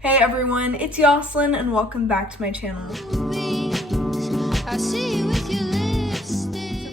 Hey everyone, it's Yoslin and welcome back to my channel.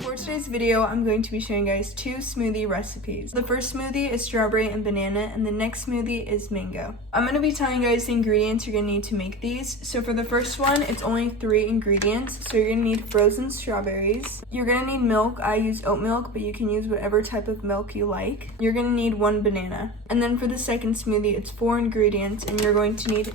For today's video, I'm going to be showing you guys two smoothie recipes. The first smoothie is strawberry and banana, and the next smoothie is mango. I'm going to be telling you guys the ingredients you're going to need to make these. So for the first one, it's only 3 ingredients. So you're going to need frozen strawberries. You're going to need milk. I use oat milk, but you can use whatever type of milk you like. You're going to need 1 banana. And then for the second smoothie, it's 4 ingredients, and you're going to need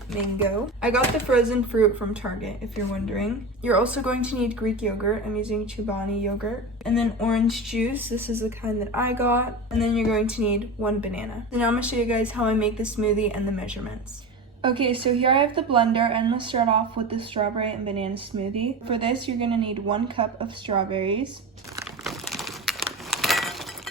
mango. I got the frozen fruit from Target, if you're wondering. You're also going to need Greek yogurt. I'm using Chobani yogurt. And then orange juice. This is the kind that I got. And then you're going to need 1 banana. So now I'm going to show you guys how I make the smoothie and the measurements. Okay, so here I have the blender, and I'm going to start off with the strawberry and banana smoothie. For this, you're going to need 1 cup of strawberries.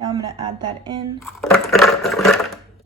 Now I'm going to add that in.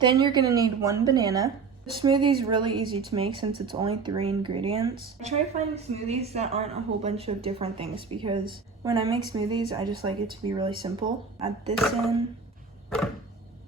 Then you're going to need 1 banana. The smoothie is really easy to make since it's only 3 ingredients. I try finding smoothies that aren't a whole bunch of different things because when I make smoothies, I just like it to be really simple. Add this in.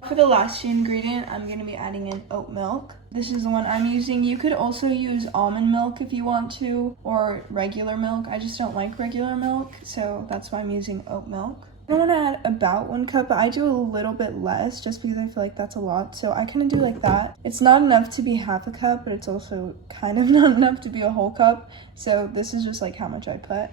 For the last ingredient, I'm going to be adding in oat milk. This is the one I'm using. You could also use almond milk if you want to, or regular milk. I just don't like regular milk, so that's why I'm using oat milk. I want to add about 1 cup, but I do a little bit less just because I feel like that's a lot. So I kind of do like that. It's not enough to be half a cup, but it's also kind of not enough to be a whole cup. So this is just like how much I put.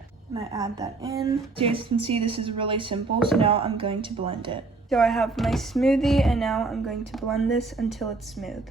And I add that in. So you guys can see this is really simple. So now I'm going to blend it. So I have my smoothie, and now I'm going to blend this until it's smooth.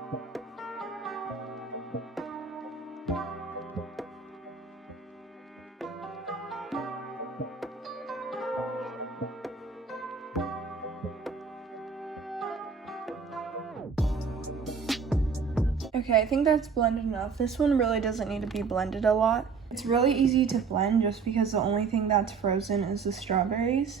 Okay, I think that's blended enough. This one really doesn't need to be blended a lot. It's really easy to blend just because the only thing that's frozen is the strawberries.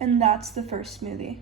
And that's the first smoothie.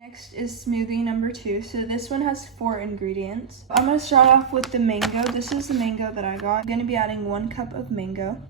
Next is smoothie number 2. So this one has 4 ingredients. I'm going to start off with the mango. This is the mango that I got. I'm going to be adding 1 cup of mango.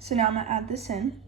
So now I'm going to add this in.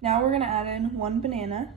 Now we're going to add in 1 banana.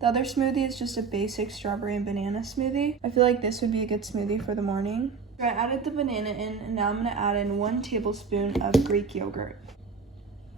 The other smoothie is just a basic strawberry and banana smoothie. I feel like this would be a good smoothie for the morning. So I added the banana in, and now I'm going to add in 1 tablespoon of Greek yogurt.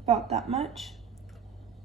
About that much.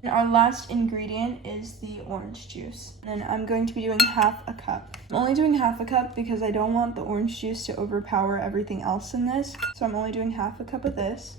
And our last ingredient is the orange juice. And I'm going to be doing half a cup. I'm only doing half a cup because I don't want the orange juice to overpower everything else in this. So I'm only doing half a cup of this.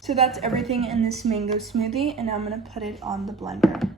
So that's everything in this mango smoothie, and now I'm going to put it on the blender.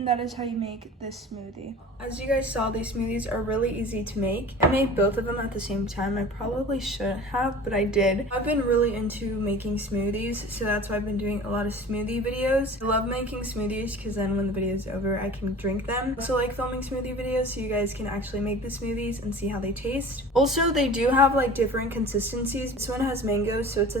That is how you make this smoothie. As you guys saw, these smoothies are really easy to make. I made both of them at the same time. I probably shouldn't have, but I did. I've been really into making smoothies, so that's why I've been doing a lot of smoothie videos. I love making smoothies because then when the video is over, I can drink them. I also like filming smoothie videos so you guys can actually make the smoothies and see how they taste. Also, they do have like different consistencies. This one has mango, so it's a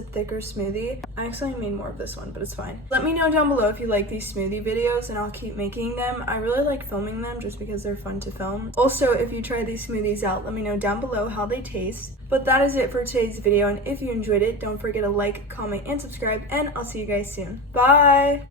thicker smoothie. I actually made more of this one, but it's fine. Let me know down below if you like these smoothie videos, and I'll keep making them. I really like filming them just because they're fun to film. Also, if you try these smoothies out, let me know down below how they taste. But that is it for today's video, and if you enjoyed it, don't forget to like, comment, and subscribe, and I'll see you guys soon. Bye!